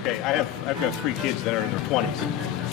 Okay, I've got 3 kids that are in their 20s,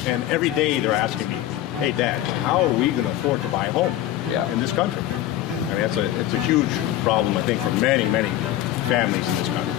and every day they're asking me, "Hey, Dad, how are we going to afford to buy a home in this country?" I mean, it's a huge problem, I think, for many, many families in this country.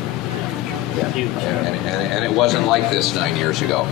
Yeah. Huge. And it wasn't like this 9 years ago.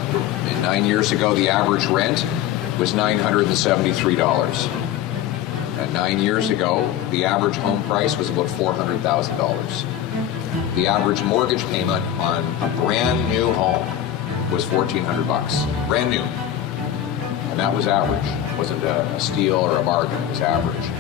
9 years ago, the average rent was $973. And 9 years ago, the average home price was about $400,000. The average mortgage payment on a brand new home was $1,400, brand new. And that was average. It wasn't a steal or a bargain, it was average.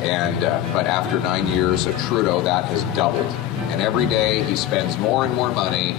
And but after 9 years of Trudeau, that has doubled. And every day he spends more and more money,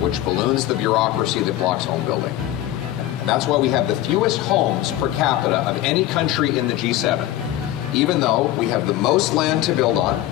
which balloons the bureaucracy that blocks home building. And that's why we have the fewest homes per capita of any country in the G7. Even though we have the most land to build on,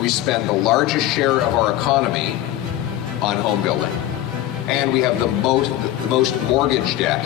we spend the largest share of our economy on home building, and we have the most mortgage debt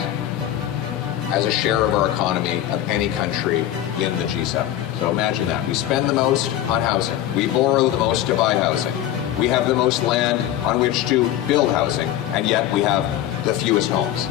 as a share of our economy of any country in the G7. So imagine that. We spend the most on housing. We borrow the most to buy housing. We have the most land on which to build housing, and yet we have the fewest homes.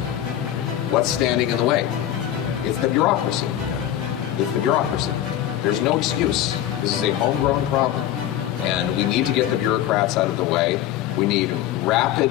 What's standing in the way? It's the bureaucracy. It's the bureaucracy. There's no excuse. This is a homegrown problem, and we need to get the bureaucrats out of the way. We need rapid,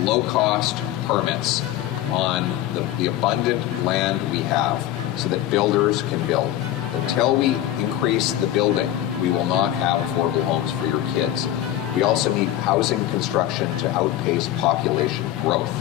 low-cost permits on the abundant land we have so that builders can build. Until we increase the building, we will not have affordable homes for your kids. We also need housing construction to outpace population growth.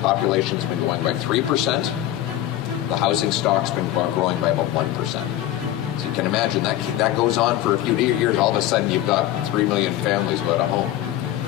Population's been going by 3%. The housing stock's been growing by about 1%. So you can imagine that goes on for a few years. All of a sudden you've got 3 million families without a home.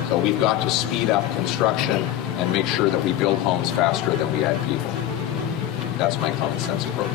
So we've got to speed up construction and make sure that we build homes faster than we add people. That's my common sense approach.